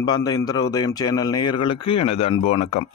அன்பார்ந்த இந்திர உதயம் சேனல் நேயர்களுக்கு எனது அன்பு வணக்கம்.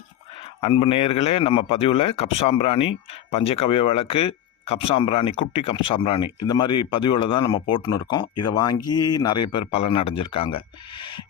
அன்பு நேயர்களே, நம்ம பதிவில் கப்சாம்பிராணி, பஞ்சகவ்ய விளக்கு, கப்சாம்பிராணி, குட்டி கப்சாம்பிராணி இந்த மாதிரி பதிவில் தான் நம்ம போட்டுன்னு இருக்கோம். இதை வாங்கி நிறைய பேர் பலன் அடைஞ்சிருக்காங்க.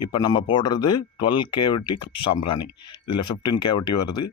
இப்போ நம்ம போடுறது 12 கேவிட்டி கப்சாம்பிராணி. இதில் 15 கேவிட்டி வருது.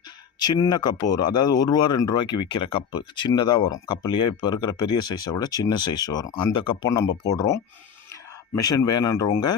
சின்ன கப்பு வரும், அதாவது ₹1 ₹2 விற்கிற கப்பு சின்னதாக வரும். கப்புலேயே இப்போ இருக்கிற பெரிய சைஸை விட சின்ன சைஸ் வரும். அந்த கப்பும் நம்ம போடுறோம். மிஷின் வேணுன்றவங்க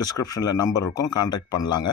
டிஸ்கிரிப்ஷனில் நம்பர் இருக்கும், கான்டாக்ட் பண்ணலாங்க.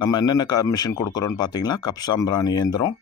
நம்ம என்னென்ன மிஷின் கொடுக்குறோன்னு பார்த்தீங்கன்னா, கப்சாம்பிராணி இயந்திரம்,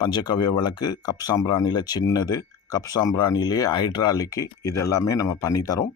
பஞ்சகவ்ய விளக்கு, கப்சாம்பிராணியில் சின்னது, கப்சாம்பிராணிலேயே ஹைட்ராலிக்கு, இது எல்லாமே நம்ம பண்ணித்தரோம்.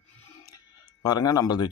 பாருங்கள், நம்மளது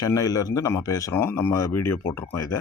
சென்னையிலேருந்து நம்ம பேசுகிறோம். நம்ம வீடியோ போட்டிருக்கோம். இதை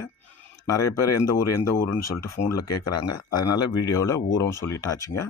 நிறைய பேர் எந்த ஊருன்னு சொல்லிட்டு ஃபோனில் கேட்குறாங்க. அதனால் வீடியோவில் ஊரும் சொல்லிட்டாச்சுங்க.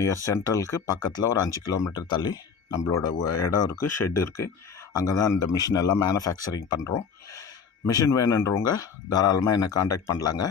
நியர் சென்ட்ரலுக்கு பக்கத்தில் ஒரு 5 கிலோமீட்டர் தள்ளி நம்மளோட இடம் இருக்குது, ஷெட்டு இருக்குது. அங்கே தான் இந்த மிஷின் எல்லாம் மேனுஃபேக்சரிங் பண்ணுறோம். மிஷின் வேணுன்றவங்க தாராளமாக என்னை காண்டாக்ட் பண்ணலாங்க.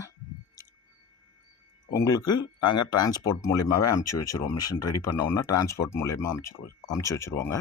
உங்களுக்கு நாங்கள் டிரான்ஸ்போர்ட் மூலியமாகவே அமுச்சு வச்சுருவோம். மிஷின் ரெடி பண்ணோன்னா டிரான்ஸ்போர்ட் மூலியமாக அமுச்சு வச்சுருவோங்க.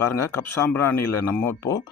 பாருங்கள், கப்சாம்பிராணியில் நம்ம இப்போது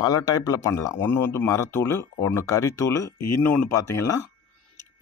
பல டைப்பில் பண்ணலாம். ஒன்று மரத்தூள், ஒன்று கறித்தூள், இன்னொன்று பார்த்திங்கன்னா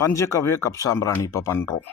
பஞ்சகவ்ய கப்சாம்பிராணி இப்போ பண்ணுறோம்.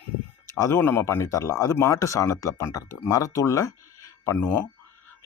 அதுவும் நம்ம பண்ணித்தரலாம். அது மாட்டு சாணத்தில் பண்ணுறது. மரத்தூளில் பண்ணுவோம்,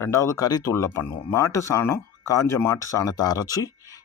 ரெண்டாவது கறித்தூளில் பண்ணுவோம். மாட்டு சாணம், காஞ்ச மாட்டு சாணத்தை அரைச்சி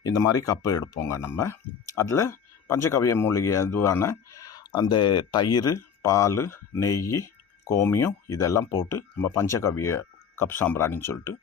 இந்த மாதிரி கப்பு எடுப்போங்க நம்ம. அதில் பஞ்சகவ்ய மூலிகை அதுவான அந்த தயிர், பால், நெய், கோமியம் இதெல்லாம் போட்டு நம்ம பஞ்சகவ்ய கப்சாம்பிராணின்னு சொல்லிட்டு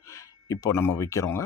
இப்போ நம்ம விற்கிறோங்க.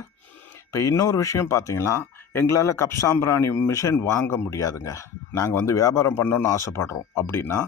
இப்போ இன்னொரு விஷயம் பார்த்திங்கன்னா, எங்களால் கப்சாம்பிராணி மிஷின் வாங்க முடியாதுங்க. நாங்கள் வியாபாரம் பண்ணணுன்னு ஆசைப்படுறோம் அப்படின்னா,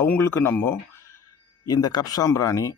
அவங்களுக்கு நம்ம இந்த கப்சாம்பிராணி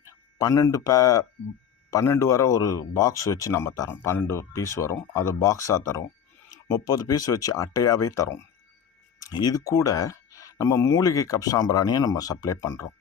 12 வர ஒரு பாக்ஸ் வச்சு நம்ம தரோம். 12 பீஸ் வரும், அது பாக்ஸாக தரோம். 30 பீஸ் வச்சு அட்டையாகவே தரோம். இது கூட நம்ம மூலிகை கப்சாம்பிராணியும் நம்ம சப்ளை பண்ணுறோம்.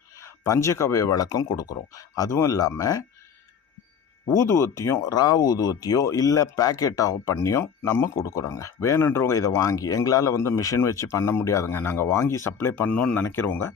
பஞ்சகவ்ய விளக்கும் கொடுக்குறோம். அதுவும் இல்லாமல் ஊதுவத்தியும், ஊதுவத்தியோ இல்லை பேக்கெட்டாக பண்ணியும் நம்ம கொடுக்குறோங்க. வேணுன்றவங்க இதை வாங்கி, எங்களால் மிஷின் வச்சு பண்ண முடியாதுங்க, நாங்கள் வாங்கி சப்ளை பண்ணணுன்னு நினைக்கிறவங்க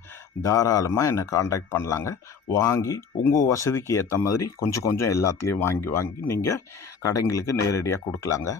தாராளமாக என்னை காண்டாக்ட் பண்ணலாங்க. வாங்கி உங்கள் வசதிக்கு ஏற்ற மாதிரி கொஞ்சம் எல்லாத்துலேயும் வாங்கி நீங்கள் கடைங்களுக்கு நேரடியாக கொடுக்கலாங்க.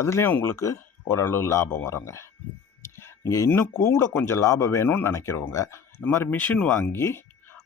அதுலேயும் உங்களுக்கு ஓரளவு லாபம் வருங்க. நீங்கள் இன்னும் கூட கொஞ்சம் லாபம் வேணும்னு நினைக்கிறவங்க இந்த மாதிரி மிஷின் வாங்கி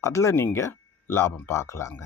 அதில் நீங்கள் லாபம் பார்க்கலாங்க.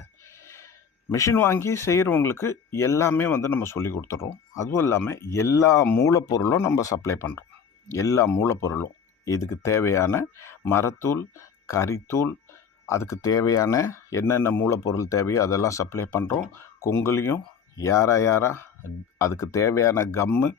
மிஷின் வாங்கி செய்கிறவங்களுக்கு எல்லாமே நம்ம சொல்லி கொடுத்துட்றோம். அதுவும் இல்லாமல் எல்லா மூலப்பொருளும் நம்ம சப்ளை பண்ணுறோம். எல்லா மூலப்பொருளும் இதுக்கு தேவையான மரத்தூள், கறித்தூள், அதுக்கு தேவையான என்னென்ன மூலப்பொருள் தேவையோ அதெல்லாம் சப்ளை பண்ணுறோம். குங்குலியும், யாரா அதுக்கு தேவையான கம்மு,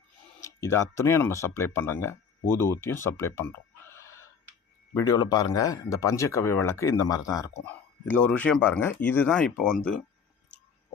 இது அத்தனையும் நம்ம சப்ளை பண்ணுறோங்க. ஊதுவத்தியும் சப்ளை பண்ணுறோம். வீடியோவில் பாருங்கள், இந்த பஞ்சகவ்ய விளக்கு இந்த மாதிரி தான் இருக்கும். இதில் ஒரு விஷயம் பாருங்கள், இதுதான் இப்போ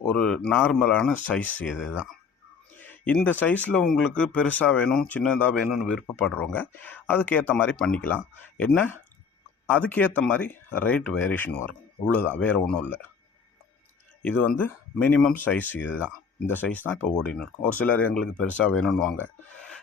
ஒரு நார்மலான சைஸ். இது தான் இந்த சைஸில் உங்களுக்கு பெருசாக வேணும், சின்னதாக வேணும்னு விருப்பப்படுறவங்க அதுக்கேற்ற மாதிரி பண்ணிக்கலாம். என்ன, அதுக்கேற்ற மாதிரி ரேட் வேரியேஷன் வரும், இவ்வளோதான், வேறு ஒன்றும் இல்லை. இது மினிமம் சைஸ். இது தான், இந்த சைஸ் தான் இப்போ ஓடின்னு இருக்கும். ஒரு சிலர் எங்களுக்கு பெருசாக வேணும்னு வாங்க,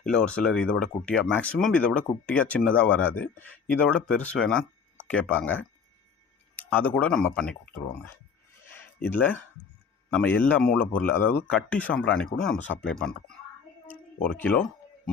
இல்லை ஒரு சிலர் இதை விட குட்டியாக, மேக்ஸிமம் இதை விட குட்டியாக சின்னதாக வராது, இதை விட பெருசு வேணால் கேட்பாங்க. அது கூட நம்ம பண்ணி கொடுத்துருவோங்க. இதில் நம்ம எல்லா மூலப்பொருள், அதாவது கட்டி சாம்பிராணி கூட நம்ம சப்ளை பண்ணுறோம். 1 கிலோ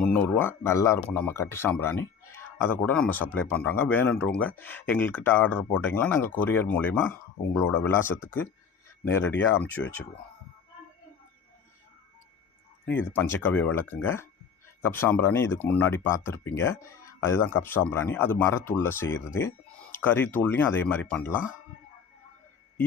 ₹300 நல்லாயிருக்கும் நம்ம கட்டி சாம்பிராணி. அதை கூட நம்ம சப்ளை பண்ணுறோங்க. வேணுன்றவங்க எங்கள்கிட்ட ஆர்டர் போட்டிங்கன்னா நாங்கள் கொரியர் மூலிமா உங்களோட விலாசத்துக்கு நேரடியாக அமுச்சு வச்சுருவோம். இது பஞ்சகவ்ய விளக்குங்க. கப்சாம்பிராணி இதுக்கு முன்னாடி பார்த்துருப்பீங்க, அதுதான் கப்சாம்பிராணி. அது மரத்தூளில் செய்கிறது. கறித்தூள்லையும் அதே மாதிரி பண்ணலாம்.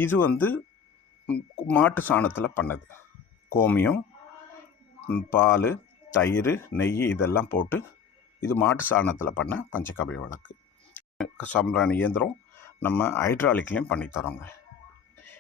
இது மாட்டு சாணத்தில் பண்ணது. கோமியம், பால், தயிர், நெய் இதெல்லாம் போட்டு இது மாட்டு சாணத்தில் பண்ண பஞ்சகவ்ய விளக்கு. சாம்பிராணி இயந்திரம் நம்ம ஹைட்ராலிக்லேயும் பண்ணித்தரோங்க.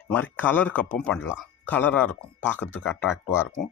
இது மாதிரி கலர் கப்பும் பண்ணலாம். கலராக இருக்கும், பார்க்குறதுக்கு அட்ராக்டிவாக இருக்கும்.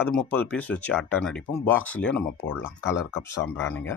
அது 30 பீஸ் வச்சு அட்டை நடிப்போம். பாக்ஸ்லேயும் நம்ம போடலாம் கலர் கப் சாம்பிராணிங்க.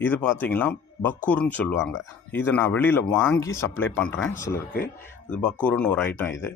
இது பார்த்திங்கன்னா பக்கூர்னு சொல்லுவாங்க. இதை நான் வெளியில் வாங்கி சப்ளை பண்ணுறேன் சிலருக்கு. இது பக்கூர்னு ஒரு ஐட்டம். இது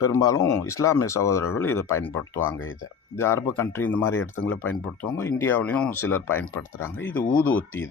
பெரும்பாலும் இஸ்லாமிய சகோதரர்கள் இதை பயன்படுத்துவாங்க. இது அரபு கண்ட்ரி இந்த மாதிரி இடத்துங்களை பயன்படுத்துவாங்க. இந்தியாவிலையும் சிலர் பயன்படுத்துகிறாங்க. இது ஊதுவத்தி.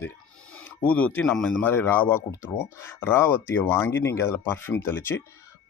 ஊதுவத்தி நம்ம இந்த மாதிரி ராவாக கொடுத்துருவோம். ராவத்தியை வாங்கி நீங்கள் அதில் பர்ஃப்யூம் தெளித்து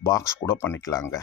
பாக்ஸ் கூட பண்ணிக்கலாங்க.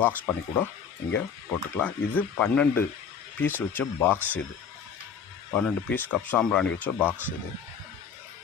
பாக்ஸ் பண்ணி கூட இங்கே போட்டுக்கலாம். இது 12 பீஸ் வச்ச பாக்ஸ். இது 12 பீஸ் கப் சாம்பிராணி வச்ச பாக்ஸ்.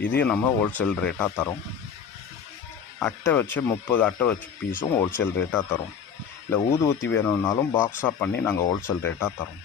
இதையும் நம்ம ஹோல்சேல் ரேட்டாக தரோம். அட்டை வச்சு 30 அட்டை வச்ச பீஸும் ஹோல்சேல் ரேட்டாக தரோம். இல்லை ஊதுவத்தி வேணும்னாலும் பாக்ஸாக பண்ணி நாங்கள் ஹோல்சேல் ரேட்டாக தரோம்.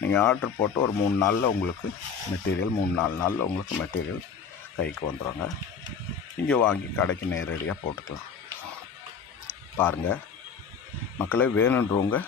நீங்கள் ஆர்டர் போட்டு ஒரு 3 நாளில் உங்களுக்கு மெட்டீரியல் 3-4 நாளில் உங்களுக்கு மெட்டீரியல் கைக்கு வந்துடுங்க. இங்கே வாங்கி கடைக்கு நேரடியாக போட்டுக்கலாம். பாருங்கள் மக்களே, வேணுன்றவங்க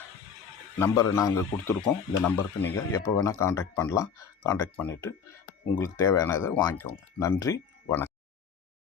நம்பரை நாங்கள் கொடுத்துருக்கோம். இந்த நம்பருக்கு நீங்கள் எப்போ வேணால் கான்டாக்ட் பண்ணலாம். கான்டாக்ட் பண்ணிவிட்டு உங்களுக்கு தேவையானதை வாங்கிக்கோங்க. நன்றி.